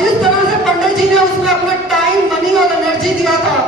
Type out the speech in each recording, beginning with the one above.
जिस तरह से पंडित जी ने उसमें अपना टाइम, मनी और एनर्जी दिया था,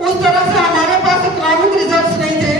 उस तरह से हमारे पास इकोनॉमिक रिजल्ट्स नहीं थे।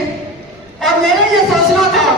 और मेरा ये सोचना था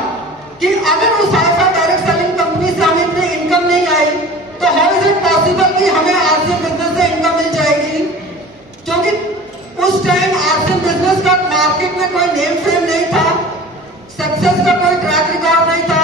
कि अगर उस आशा डायरेक्ट सेलिंग कंपनी से हमें इतनी इनकम नहीं आई, तो हाउ इज इट पॉसिबल कि हमें आरसीएम बिजनेस से इनकम मिल जाएगी? क्योंकि उस टाइम आरसीएम बिजनेस का मार्केट में कोई नेम फेम नहीं था, सक्सेस का कोई ट्रैक रिकॉर्ड नहीं था,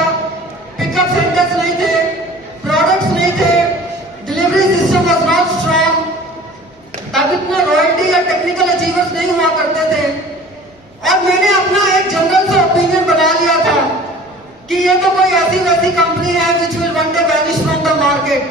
पिकअप सेंटर्स नहीं थे, प्रोडक्ट्स नहीं थे, delivery system was not strong, तब इतने रॉयल्टी या टेक्निकल अचीवर्स नहीं हुआ करते थे। और मैंने अपना एक जनरल सा ओपिनियन बना लिया था कि ये तो कोई ऐसी वैसी कंपनी है which will one day vanish from the market.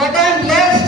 But I am blessed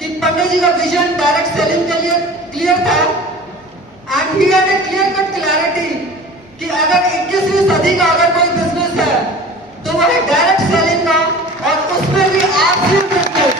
कि पंडित जी का विजन डायरेक्ट सेलिंग के लिए क्लियर था and he had a clear cut clarity कि अगर 21वीं सदी का अगर कोई बिजनेस है तो वह है डायरेक्ट सेलिंग का, और उसमें भी RCM business.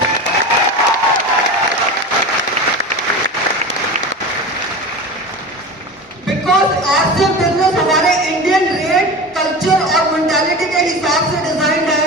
Because RCM business हमारे इंडियन रेट, कल्चर और मेंटालिटी के हिसाब से डिजाइंड है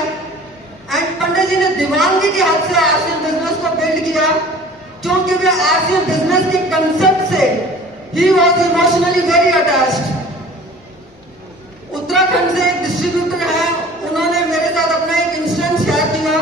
एंड पंडित जी ने दीवानगी की हद से आरसीएम बिजनेस को बिल्ड किया, क्योंकि वे आरसीएम बिजनेस के कंसेप्ट से he was emotionally very attached. Uttarakhand से एक डिस्ट्रीब्यूटर है, उन्होंने मेरे साथ अपना एक इंसिडेंट शेयर किया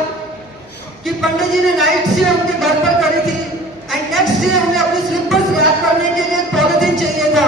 कि पंडित जी ने नाइट से उनके घर पर करी थी एंड नेक्स्ट डे उन्हें अपनी स्लीपर्स रैप करने के लिए पॉलिथीन चाहिए था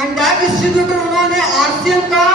एंड दैट डिस्ट्रीब्यूटर उन्होंने आरसीएम का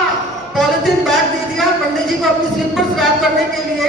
पॉलिथीन बैग दे दिया पंडित जी को अपनी स्लीपर्स रैप करने के लिए।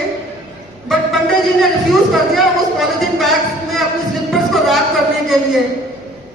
बट पंडित जी ने रिफ्यूज कर दिया उस पॉलिथीन बैग में अपनी स्लीपर्स को रैप करने के लिए।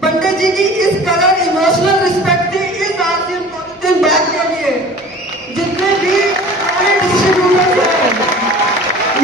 पंडित जी की इस कदर इमोशनल रिस्पेक्ट थी इस आरसीएम पॉलिथीन बैग के लिए। जितने भी डिस्ट्रीब्यूटर्स हैं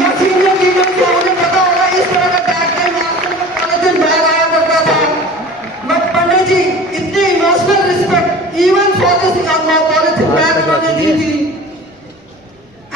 या सीनियर लीडर्स हैं, उन्हें पता होगा इस तरह का टैग टाइम आरसीएम का पॉलिथीन बैग आया करता था। बट पंडित जी इतनी emotional respect even for this polythene bag उन्होंने दी थी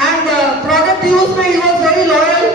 एंड प्रोडक्ट यूज में he was very loyal.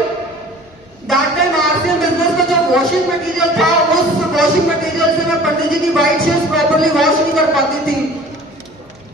That time RCM business का जो वॉशिंग मटेरियल था, उस वॉशिंग मटेरियल से मैं पंडित जी की व्हाइट शर्ट्स प्रॉपर्ली वॉश नहीं कर पाती थी।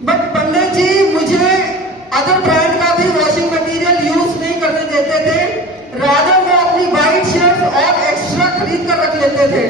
बट पंडित जी मुझे अदर ब्रांड का भी वॉशिंग मटेरियल यूज नहीं करने देते थे, रादर वो अपनी व्हाइट शर्ट्स और एक्स्ट्रा खरीद कर रख लेते थे।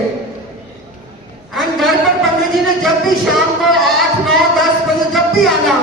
एंड घर पर पंडित जी ने जब भी शाम को 8, 9, 10 बजे जब भी आना,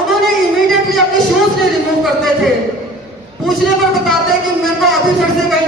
उन्होंने इमीडिएटली अपने शूज नहीं रिमूव करते थे। पूछने पर बताते कि मेरे को अभी फिर से कहीं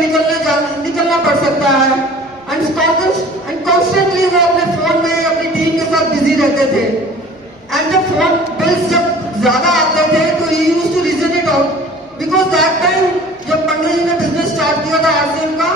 निकलना पड़ सकता है एंड कॉन्स्टेंटली वो अपने फोन में अपनी टीम के साथ बिजी रहते थे। एंड जब फोन बिल्स जब ज्यादा आते थे तो ही used to reason it out because that time जब पंडित जी ने बिजनेस स्टार्ट किया था आरसीएम का,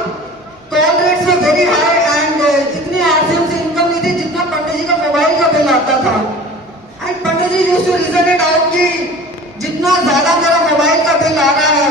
call rates way very high and इतनी आरसीएम से इनकम नहीं थी जितना पंडित जी का मोबाइल का बिल आता था। And Pandit ji used to reason it out कि जितना ज्यादा मेरा मोबाइल का बिल आ रहा है,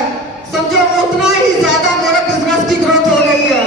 समझो उतना ही ज्यादा मेरा बिजनेस की ग्रोथ हो रही है।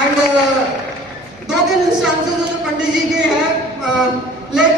एंड 2-3 इंस्टांसेस जो पंडित जी के हैं, लाइक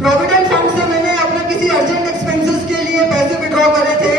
प्रोविडेंट फंड से मैंने अपने किसी अर्जेंट एक्सपेंसेस के लिए पैसे विड्रॉ करे थे,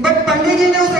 बट पंडित जी ने उस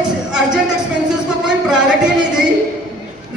अर्जेंट एक्सपेंसेस को कोई प्रायोरिटी नहीं दी।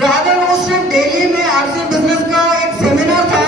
रादर उस टाइम दिल्ली में आरसीएम बिजनेस का एक सेमिनार था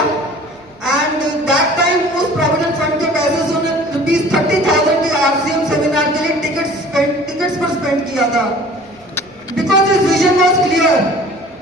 एंड दैट टाइम उस प्रोविडेंट फंड के पैसे से उन्हें ₹30,000 के आरसीएम सेमिनार के लिए टिकट्स पर स्पेंड किया था। Because this vision was clear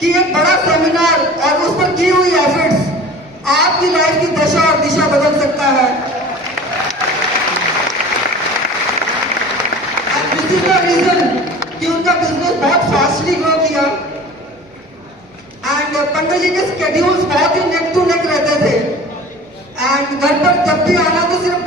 कि एक बड़ा सेमिनार और उस पर की हुई एफर्ट्स आपकी लाइफ की दशा और दिशा बदल सकता है। And this is the reason कि उनका बिजनेस बहुत फास्टली ग्रो किया एंड पंडित जी के स्केड्यूल्स बहुत ही नेक टू नेक रहते थे एंड घर पर जब भी आना तो सिर्फ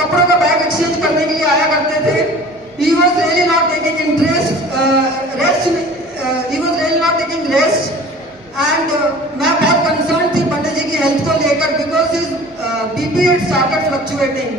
कपड़ों का बैग एक्सचेंज करने के लिए आया करते थे। He was really not taking rest and मैं बहुत कंसर्न थी पंडित जी की हेल्थ को लेकर because his BP had started fluctuating.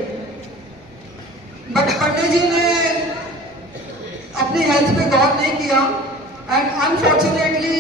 But Pandit ji ने अपनी हेल्थ पे गौर नहीं किया एंड अनफॉर्चुनेटली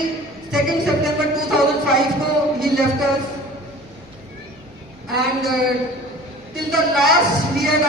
2 सितंबर 2005 को he left us and till the last he had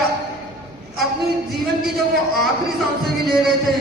अपनी जीवन की जब वो आखिरी सांसें भी ले रहे थे,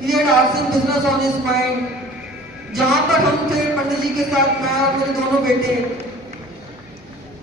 he had RCM business on his mind, जहां पर हम थे पंडित जी के साथ, मैं और मेरे दोनों बेटे।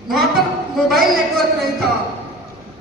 वहां पर मोबाइल नेटवर्क नहीं था।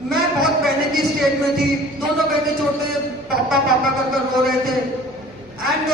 मैं बहुत पहले की स्टेट में थी, दोनों बेटे छोटे पापा पापा कर रो रहे थे। एंड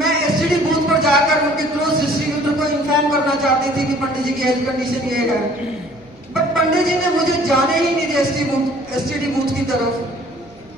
मैं एसटीडी बूथ पर जाकर उनके क्लोज डिस्ट्रीब्यूटर को इन्फॉर्म करना चाहती थी कि पंडित जी की हेल्थ कंडीशन ये है, बट पंडित जी ने मुझे जाने ही नहीं दिया एसटीडी बूथ की तरफ।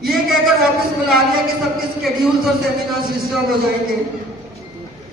ये कहकर वापस बुला लिया कि सबके स्केड्यूल्स और सेमिनार्स डिस्टर्ब हो जाएंगे।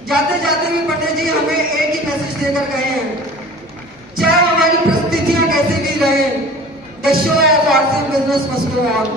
जाते जाते भी पंडित जी हमें एक ही मैसेज देकर गए हैं, चाहे हमारी परिस्थितियां कैसे भी रहे, the show of RCM business must go on.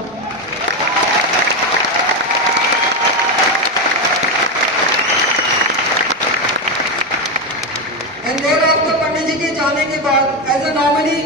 And thereafter Pandit ji के जाने के बाद as a nominee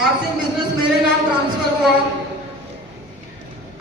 RCM business मेरे नाम ट्रांसफर हुआ।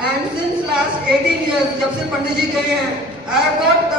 एंड सिंस लास्ट 18 years जब से पंडित जी गए हैं, I have got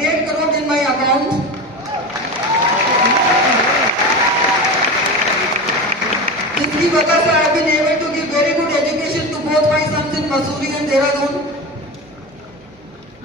1.5 crore in my account. जिसकी वजह से I have been able to give very good education to both my sons in Mussoorie and Dehradun.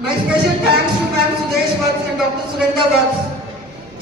My special thanks to Ma'am Sudesh Vats and Dr. Surendra Vats,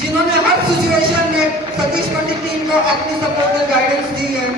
जिन्होंने हर situation में सतीश पंडित team को अपनी support और guidance दी है।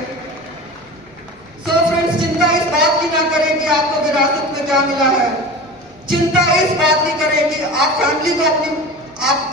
So friends, चिंता इस बात की ना करें कि आपको विरासत में क्या मिला है, चिंता इस बात की करें कि आप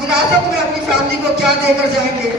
विरासत में अपनी फैमिली को क्या देकर जाएंगे।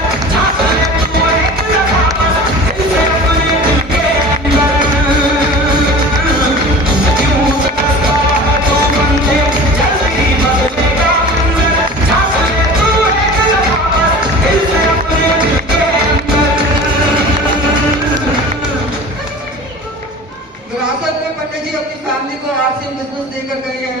विरासत में पंडित जी अपनी फैमिली को आरसीएम बिजनेस देकर गए हैं।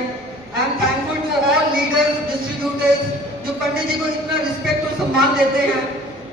I am thankful to all leaders, distributors जो पंडित जी को इतना रिस्पेक्ट और सम्मान देते हैं।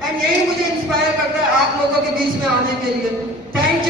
एंड यही मुझे इंस्पायर करता है आप लोगों के बीच में आने के लिए। Thank you.